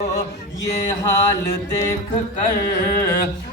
ये हाल देख कर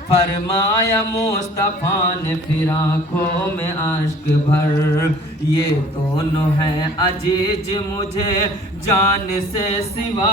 फरमाया मुस्तफा ने फिर आंखों में आश्क भर। ये दोनों हैं अजीज मुझे जान से सिवा,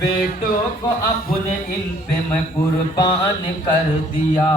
बेटों को अपने इन पे मैं कुर्बान कर दिया।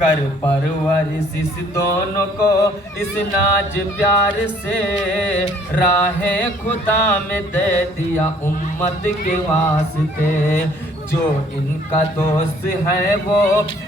कर परवरिश इस दोनों को इस नाज प्यार से, राहे खुदा में दे दिया उम्मत के वास्ते। जो इनका दोस्त है वो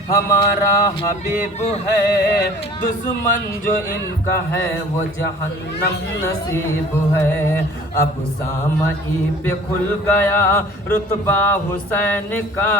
हमारा हबीब है, दुश्मन जो इनका है वो जहन्नम नसीब है। अब सामई पे खुल गया रुतबा हुसैन का,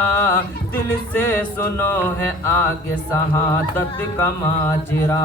दिल से सुनो है आगे शहादत का माजरा।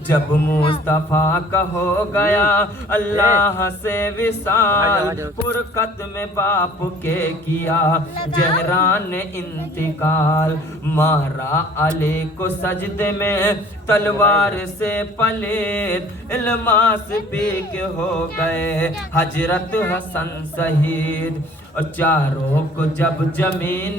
जब मुस्तफा का हो गया अल्लाह से विसाल, फुरकत में बाप के किया जहरा ने इंतकाल। मारा अली को सजदे में तलवार से पलेद, इल्मास पी के हो गए हजरत हसन शहीद। और चारों को जब जमीन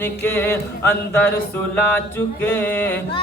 के अंदर सुला चुके,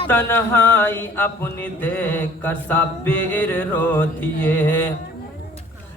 तन्हाई अपनी देख कर साबिर रो दिए।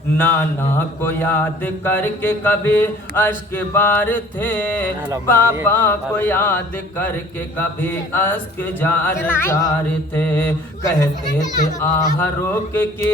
नाना को याद करके कभी अश्क बार थे, पापा को याद करके कभी अश्क जार जार थे। कहते थे आह रोक के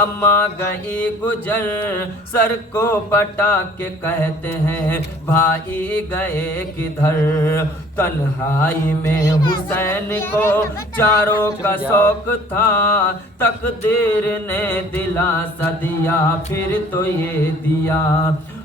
अम्मा गई गुजर, सर को पटा के कहते हैं भाई गए किधर। तन्हाई में हुसैन को चारों का शौक था, तकदीर ने दिलासा दिया फिर तो ये दिया।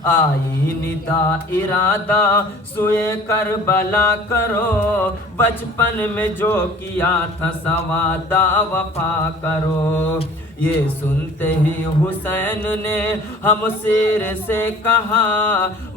आई निदा इरादा सोए करबला करो, बचपन में जो किया था सवादा वफा करो। ये सुनते ही हुसैन ने हम सिर से कहा,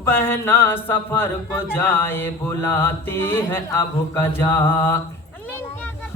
बहना सफर को जाए बुलाती है अब कजा।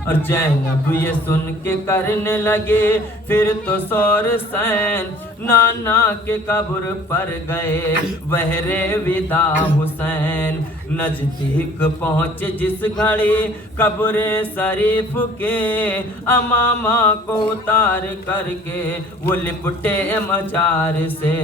और जैनब ये सुन के करने लगे फिर तो सौर सैन, नाना के कब्र पर गए बहरे विदा हुसैन। नजदीक पहुँचे जिस घड़ी कब्र शरीफ के, अमामा को उतार करके वो लिपटे मजार से।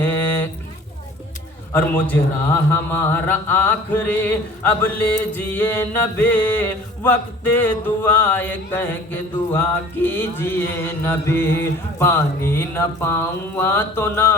और मुजरा हमारा आखिरी अब लीजिए नबी, वक्त दुआए कह के दुआ कीजिए नबी। पानी न पाऊँगा तो ना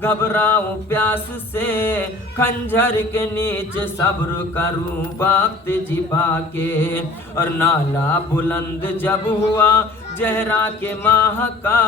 घबराऊं प्यास से, खंजर के नीचे सब्र करूं वक्त जिबा के। और नाला बुलंद जब हुआ जहरा के माह का,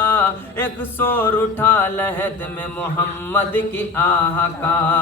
एक शोर उठा लहद में मोहम्मद की आह का।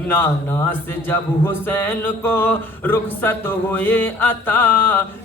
नाना से जब हुसैन को रुखसत हुए अता,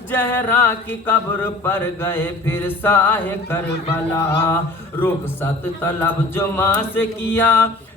जहरा की कब्र पर गए फिर साहे करबला। रुखसत तलब जो माँ से किया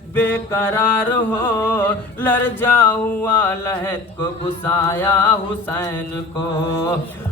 बेकरार हो, लरजा हुआ लहद को गुसाया हुसैन को।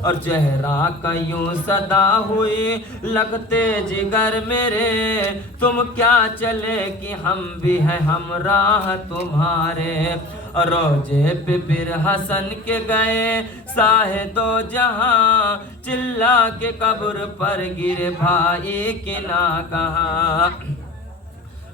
और जहरा का यूं सदा हुई लगते जिगर मेरे, तुम क्या चले कि हम भी हैं हमराह तुम्हारे। और रोजे पे फिर हसन के गए साहे दो जहां, चिल्ला के कब्र पर गिरे भाई की ना कहा।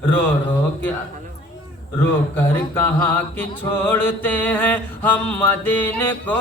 रो रो के रो कर कहा कि छोड़ते हैं हम मदीने को,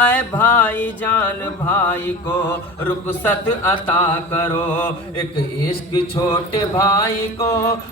ऐ भाई जान भाई को रुखसत अता करो। एक इश्क छोटे भाई को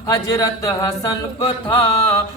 हजरत हसन को था,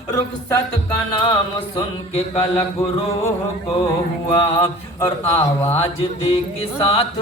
रुखसत का नाम सुन के कलक रूह को हुआ। और आवाज दी कि साथ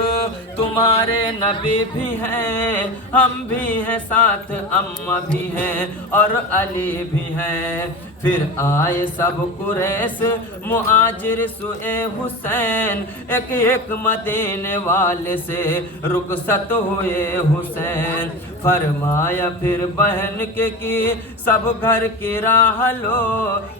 तुम्हारे नबी भी हैं, हम भी हैं साथ अम्मा भी हैं और अली भी है। फिर आए सब कुरैश मुआजिर सुए हुसैन, एक एक मदीने वाले से रुखसत हुए हुसैन। फरमाया फिर बहन के की सब घर की राह लो,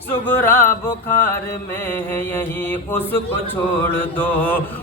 सुगरा बुखार में है यहीं उसको छोड़ दो।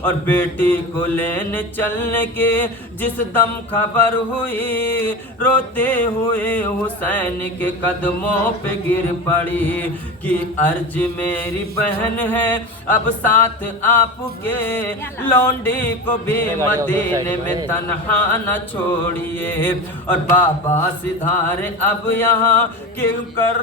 और बेटी को लेने चलने के जिस दम खबर हुई, रोते हुए हुसैन के कदमों पे गिर पड़ पड़ी कि अर्ज मेरी बहन है अब साथ आपके, लौंडी को भी मदीने में तन्हा न छोड़िए। और बाबा सिधारे अब यहाँ क्यों कर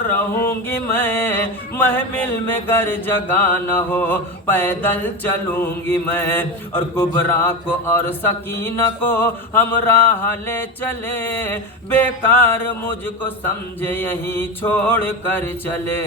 रहूंगी मैं, महमिल में घर जगह न हो पैदल चलूंगी मैं। और कुबरा को और सकीना को हम राह ले चले, बेकार मुझको समझे यहीं छोड़ कर चले।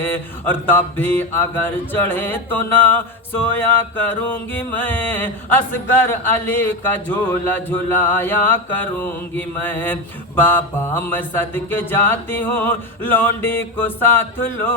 और तब भी अगर चढ़े तो ना सोया करूंगी मैं, असगर अली का झूला झुलाया करूंगी मैं। बाबा मैं सदके जाती हूँ लौंडी को साथ लो,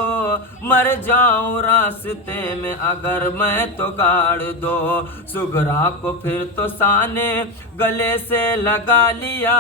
मर जाऊं रास्ते में अगर मैं तो गाड़ दो। सुगरा को फिर तो साने गले से लगा लिया,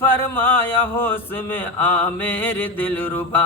फरमाया होश में आ मेरे दिल रुबा,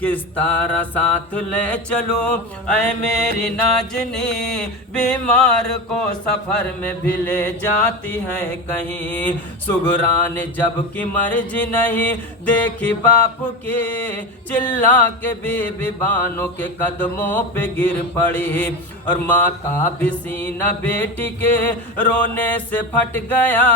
किस तरह साथ ले चलो ऐ मेरी नाजनी, बीमार को सफर में भी ले जाती है कहीं। सुगरा ने जब की मर्जी नहीं देखी बाप के, चिल्ला के बीबी बानों के कदमों पे गिर पड़ी। और माँ का भी सीना बेटी के रोने से फट गया,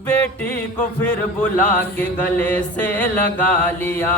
बेटी को फिर बुला के गले से लगा लिया।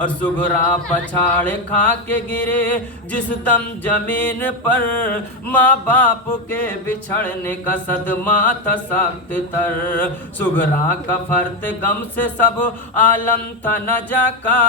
और सुगरा पछाड़ खा के गिरे जिस दम जमीन पर, माँ बाप के बिछड़ने का सदमा था सख्त तर। सुगरा का फर्त गम से सब आलम था न जाका,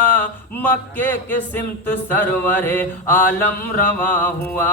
मक्के के सिमत सरवरे आलम रवा हुआ।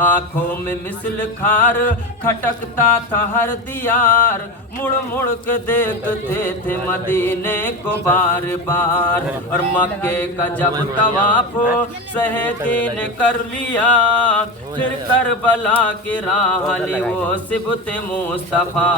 आंखों में मिसल खार खटकता था हर दियार, मुड़ मुड़ के देखते थे मदीने को बार बार। और मक्के का जब तवाफ सहेदी ने कर लिया, फिर करबला की राह ली वो सिबत मुस्तफा।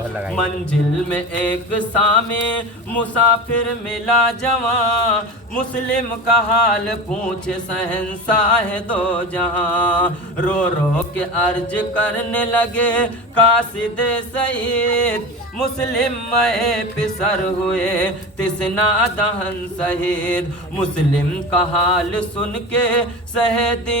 मंजिल में एक सामे मुसाफिर मिला जवां, मुस्लिम का हाल पूछे शहंशाह दो जहां। रो रो के अर्ज करने लगे कासिदे सईद, मुस्लिम मैं पिसर हुए तिसना दहन शहीद। मुस्लिम का हाल सुन के सहेदी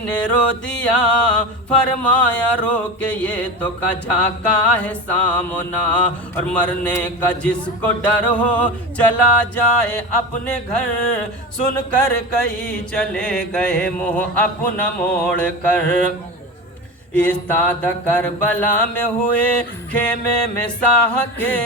ने रो दिया, फरमाया रो के ये तो कझा का है सामना। और मरने का जिसको डर हो चला जाए अपने घर, सुनकर कई चले गए मुंह अपना मोड़ कर। इस्ताद करबला में हुए खेमे में साह के,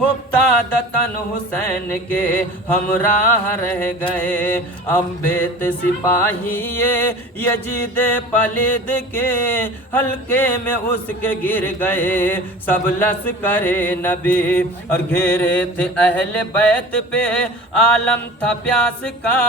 हुफ्ताद तन हुसैन के हमराह रह गए। अम्बेत सिपाही ये यजीद पलिद के, हल्के में उसके गिर गए सब लश्करे नबी। और घेरे थे अहले बैत पे आलम था प्यास का,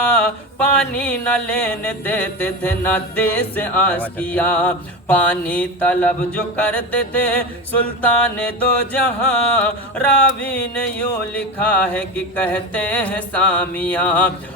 पानी न लेने देते थे न दे से आस किया। पानी तलब जो करते थे सुल्तान दो जहां, रावी ने यूं लिखा है कि कहते हैं सामिया।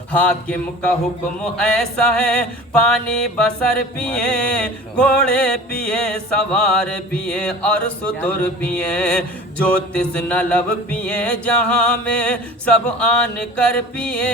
हाकिम का हुक्म ऐसा है पानी बसर पिए, घोड़े पिए सवार पिए और सुतुर पिए। ज्योतिष नलब पिए जहां में सब आन कर पिए,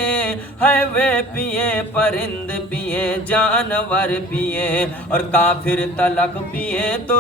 है वे पिए परिंद पिए जानवर पिए। और काफिर तलक पिए तो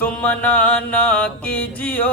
तुम मना ना कीजियो,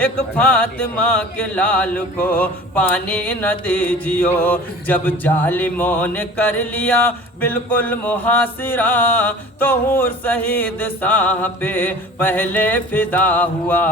एक फातिमा के लाल को पानी न दीजियो। जब जालिमों ने कर लिया बिल्कुल मुहासिरा, तो हूर शहीद साह पे पहले फिदा हुआ।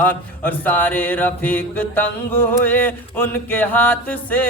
और सारे रफीक तंग हुए उनके हाथ से,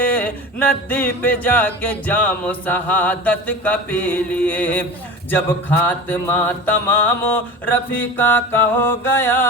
नदी पे जाके जाम शहादत का पी लिए। जब खात्मा तमाम रफीका का हो गया,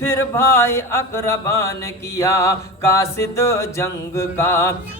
फिर भाई अकरबा ने किया कासिद जंग का।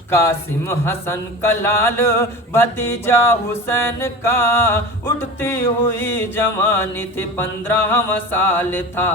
कासिम हसन का लाल भतीजा हुसैन का, उठती हुई जवानी थी 15 साल था।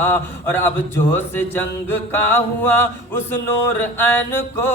और अब जोश जंग का हुआ उस नूर ऐन को,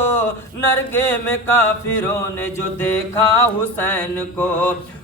नरगे में काफिरों ने जो देखा हुसैन को।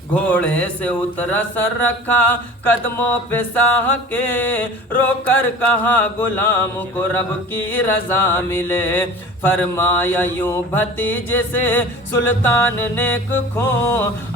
घोड़े से उतरा सर रखा कदमों पे साह के, रोकर कहा गुलाम को रब की रजा मिले। फरमाया यूं भतीजे से सुल्तान नेक खो,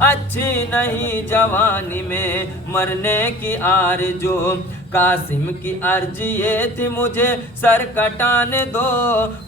अच्छी नहीं जवानी में मरने की आरज़ू। कासिम की अर्ज ये थी मुझे सर कटाने दो,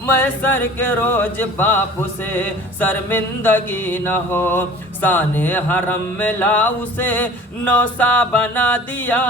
मैं सर के रोज बापू से शर्मिंदगी न हो। साने हरम में ला उसे नौसा बना दिया,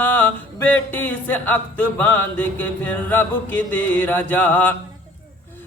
बेटी से अख्त बांध के फिर रब की दी रजा।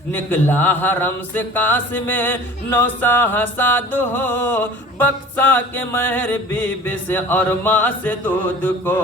निकला हरम से कास में नौसा हसाद हो, बक्सा के महर बीबी से और माँ से दूध को।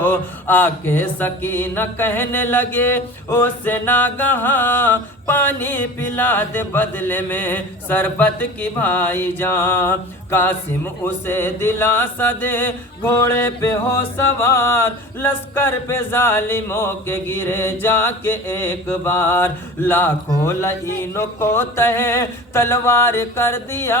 आके सकीना कहने लगे उससे नागहा, पानी पिला दे बदले में शरबत की भाईजान। कासिम उसे दिलासा दे घोड़े पे हो सवार, लश्कर पे जालिमों के गिरे जाके एक बार। लाखों लईनों को तहे तलवार कर दिया,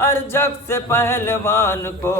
अरजक से पहलवान को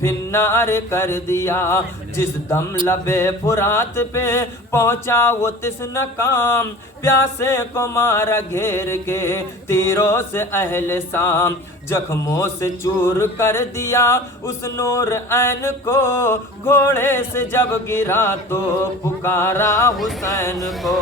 फिन्नार कर दिया। जिस दम लबे फुरात पे पहुंचा वो तिस्न काम, प्यासे को मारा घेर के तीरों से अहले शाम। जख्मों से चूर कर दिया उस नूर ऐन को, घोड़े से जब गिरा तो पुकारा हुसैन को।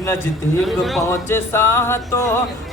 नजदीक पहुंचे साह तो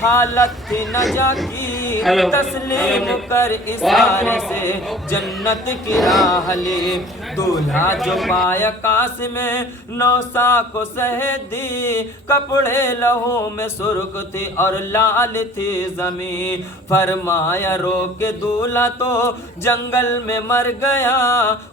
हालत थी नजा की, तस्लीम कर इशारे से जन्नत की राह ली। दूल्हा जो पाया कास में नौसा को सहेदी, कपड़े लहू में सुर्ख थी और लाल थी जमी। फरमाया रोके दूल्हा तो जंगल में मर गया,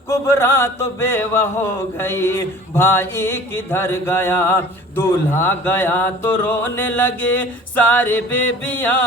कुबरा तो बेवा हो गई भाई किधर गया। दूल्हा गया तो रोने लगे सारे बेबियां,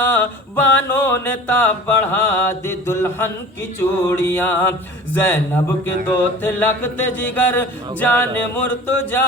बानों ने ताप बढ़ा दी दुल्हन की चूड़ियां। जैनब के दो थे लखते जिगर जाने मुर्तजा,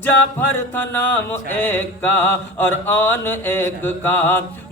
जाफर था नाम एक का और आन एक का।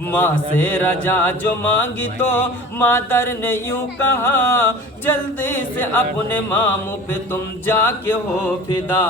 माँ से रजा जो मांगी तो मादर ने यूं कहा, जल्दी से अपने मामू पे तुम जाके हो फिदा।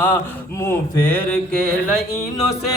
मुंह फेर के लईनों से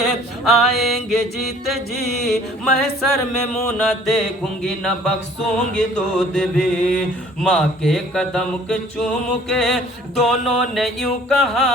आएंगे जीते जी, महसर में मुंह न देखूंगी न बख्सूंगी दूध भी। माँ के कदम के चूम के दोनों ने यूं कहा,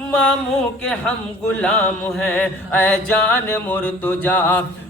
मामू के हम गुलाम हैं ऐ जान मुर्तजा।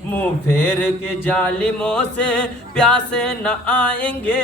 मुंह फेर के जालिमों से प्यासे न आएंगे,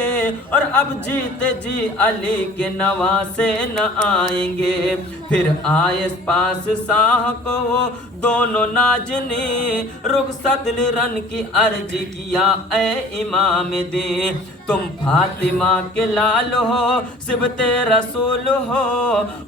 और अब जीते जी अली के नवासे न आएंगे। फिर आए पास शाह को वो दोनों नाजनी, रुखसत रन की अर्ज किया ऐ इमाम दे। तुम फातिमा के लाल हो सिबते रसूल हो,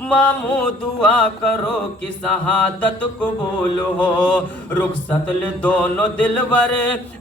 मामू दुआ करो कि शहादत कबूल हो। रुखसत दोनों दिलबर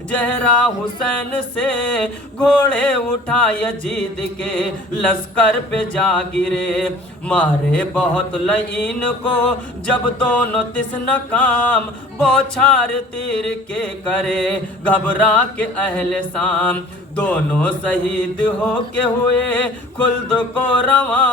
जहरा हुसैन से, घोड़े उठा यजीद के लश्कर पे जा गिरे। मारे बहुत लईन को जब दोनों तिस्न काम, बौछार तीर के करे घबरा के अहले शाम। दोनों शहीद हो के हुए खुल्द को रवा,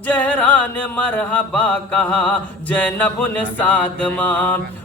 जहरा ने मरहबा कहा जैनब ने सादमा।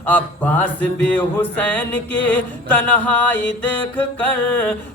अब्बास भी हुसैन के तन्हाई देख कर,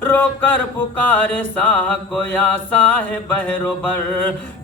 रोकर पुकारे शाह को या साहे बहरोबर।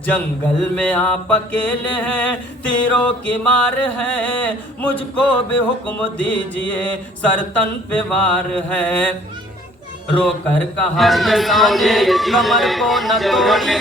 जंगल में आप अकेले हैं तीरों की मार है, मुझको भी हुक्म दीजिए सरतन पे वार है। रोकर कहा कमर को न तोड़िए,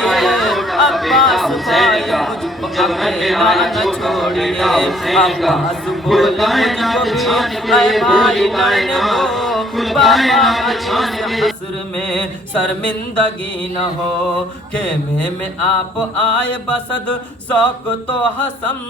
अब्बास भाई मुझको अकेला न छोड़िए। अब्बास बोले मुझको भी ऐ भाई लाने दो, हस्र में शर्मिंदगी न हो। खेमे में आप आए बसद शौक तो हसम,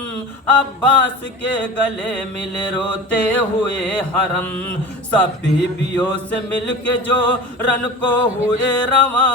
अब्बास के गले मिले रोते हुए हरम। सब बीबियों से मिलके जो रन को हुए रवा,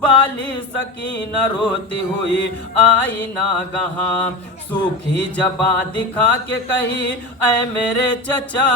बाली सकीना रोती हुई आई नागहां। सूखी जबा दिखा के कही, ऐ मेरे चचा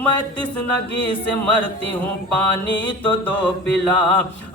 मैं तिसनगी से मरती हूँ, पानी तो दो पिला।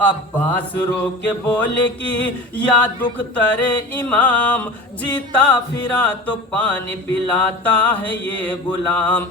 अब्बास रो के बोले कि या दुख तरे इमाम, जीता फिरा तो पानी पिलाता है ये गुलाम।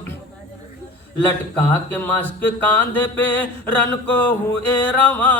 लटका के मश्क कांधे पे रन को हुए रवा,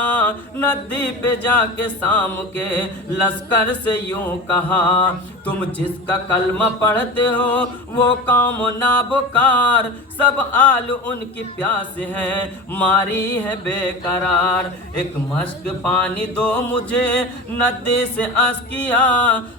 नदी पे जाके शाम के लश्कर से यूं कहा, तुम जिसका कलमा पढ़ते हो वो कौम नाबकार, सब आल उनकी प्यास है मारी है बेकरार। एक मश्क पानी दो मुझे नदी से अर्ज किया,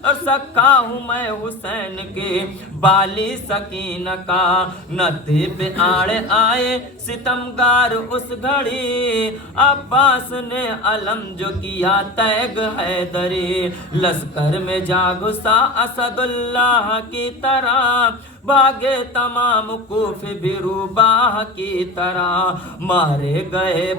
और सक्का हूँ मैं हुसैन के बाली सकीना का। नदी पे आड़े आए सितमगार उस घड़ी, अब्बास ने अलम जो किया तैग हैदरी। लश्कर में जा घुसा असदुल्लाह की तरह, भागे तमाम कूफ भी रूबाह की तरह। मारे गए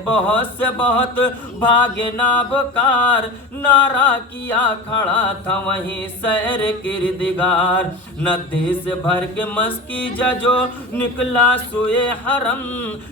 बहुत से बहुत भागे नाबकार, नारा किया खड़ा था वहीं सैर किरदिगार। नदी से भर के मस्की जजो निकला सुए हरम,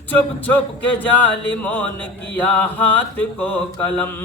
छुप छुप के जालिमों ने किया हाथ को कलम।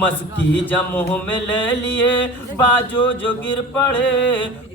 मस्की जमुह में ले लिए बाजू जो गिर पड़े,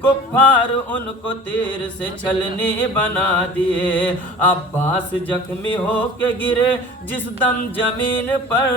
कुफ्फार उनको तीर से छलनी बना दिए। अब्बास जख्मी हो के गिरे जिस दम जमीन पर,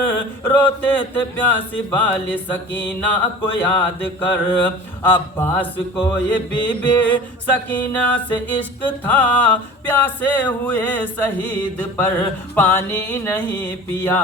रोते थे प्यासी बाली सकीना को याद कर। अब्बास को ये बीबी सकीना से इश्क था, प्यासे हुए शहीद पर पानी नहीं पिया।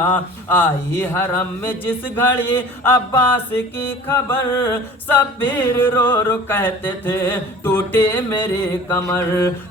आई हरम में जिस घड़ी अब्बास की खबर, सब भीड़ रो रो कहते थे टूटे मेरे कमर।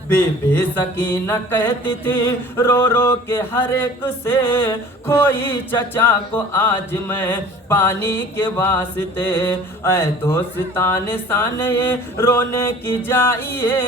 बेबे सकीना कहती थी रो रो के हर एक से, खोई चचा को आज मैं पानी के वास्ते। ऐ दोस्ताने साने रोने की जाइए,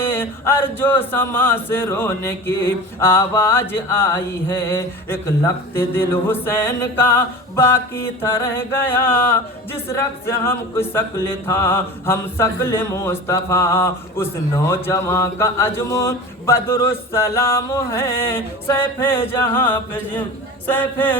अर्जो समा से रोने की आवाज आई है। एक लख्त दिल हुसैन का बाकी था रह गया, जिस रक्त से हमको शक्ल था हम शक्ल मुस्तफा। उस नौजवान का अजमो बदरुस्सलाम है, सैफे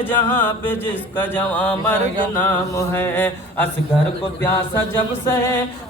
जहां पे जिसका जवां मर्ग नाम है। असगर को प्यासा जब से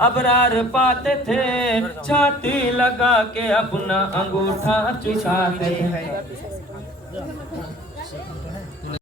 अबरार पाते थे, छाती लगा के अपना अंगूठा चुसाते थे।